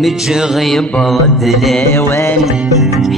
متجغيب الدلاوان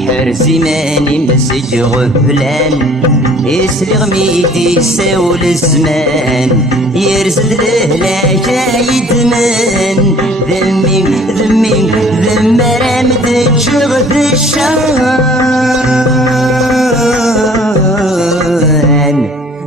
حرزي ماني مسج غفلان يسلغ ميدي يساول الزمان يرزد له لا جايد من ذمي ذمي ذم رامد تشغف الشان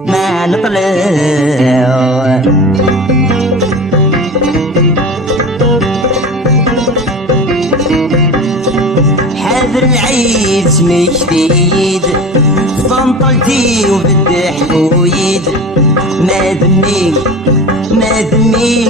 ما نطلع العيد مجديد فنطلتي وبدي حويد ما ذمي ما ذمي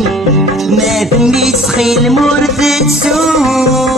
ما ذمي سخيل مورد تسوم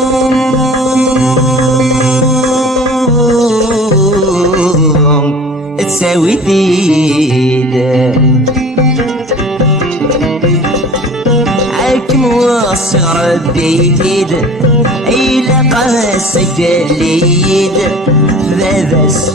تساوي تيد عالكم والصغر بيتيد إلا قاسك الليد بابس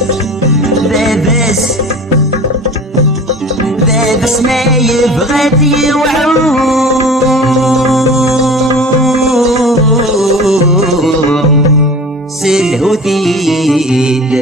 بابس بابس ما يبغى يوعوم سلهو تيد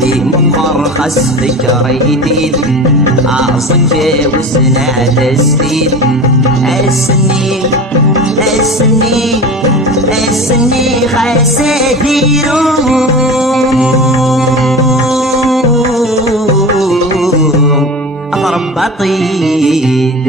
لي مقرخص فكريتيد عصك وسنع تسديد السنين السنين السني خسافيرو أضرب بطيد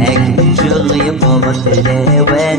أكل شغي فضت الهوان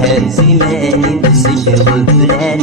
حرزي ماني مسج وفلان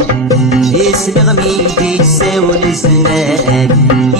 يسلغ ميدي يساول الزمان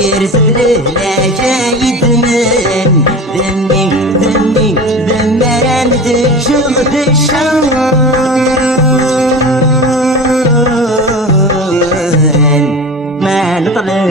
يرزق له لا جايد من ذمي ذمي ذم رامد شغف الشان ما نطلع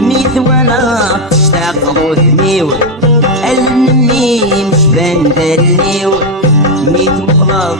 ميت ولا تشتاق ضميو النمي مش بندليو ميت مقلب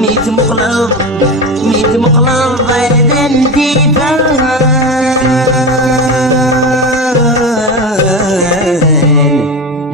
ميت مقلب ميت مقلب هذا الديفان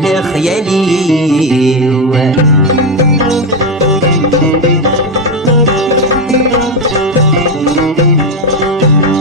لخيالي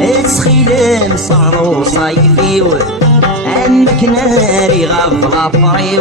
اسخيلم صعرو صيفي عمك ناري غفري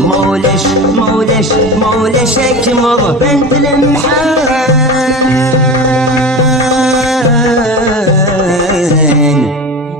مولاش مولاش مولاش اكمض بنت المحان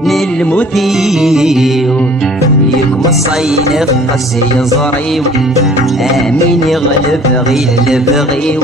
نلموتيو يكمص ينفس يزريو امين يغلب غيلب غيو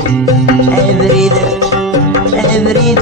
ابريد ابريد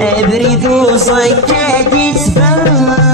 ابريد وصكاتي تسبان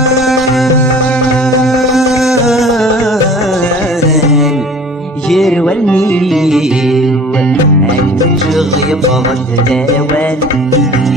يروى الميو المتشغي فضت الاوان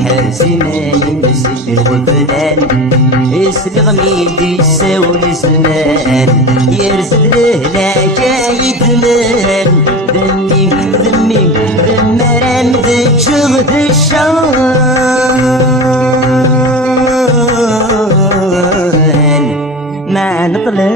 حرزي ماني مسك الغفلان يسلغ ميدي يساول الزمان يرزق له لا جايد من ذمي ذمي ذم رامد تشغف الشان ما نطلع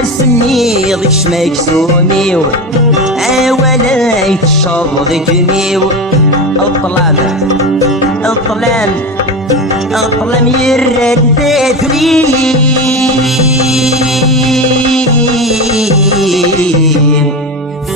اسمي ضيش مكسوميو اولا يتشرض جميو الطلال الطلال الطلال يرد تثرين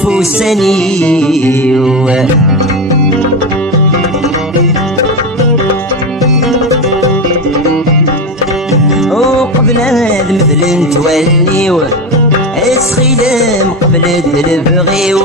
فوسانيو وقبل هذا مثل نتوليو اسخيلم قبل البغيو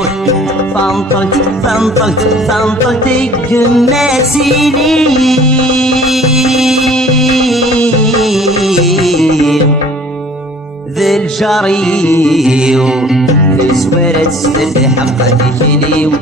فانطلت فانطلت فانطلت الجماسيلي ذي الجريو في زوارة ستة حقة كيليو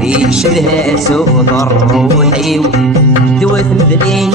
يشلها سوض الروحيو دوث مذلين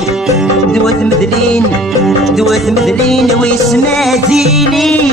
دوث مدلين دوث مدلين ويسمع زينين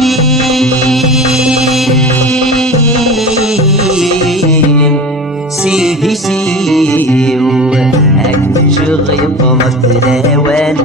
سيدي سيو هاك شغي طمت الاوان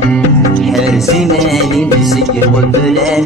حرزي مالي مسكر وبلان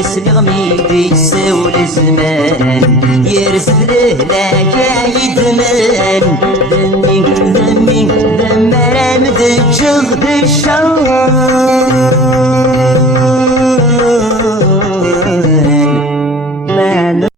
اسمي غميدي يساول الزمان يرسل له لا جاي دمان ذمي ذمي ذم رامد جغد الشوق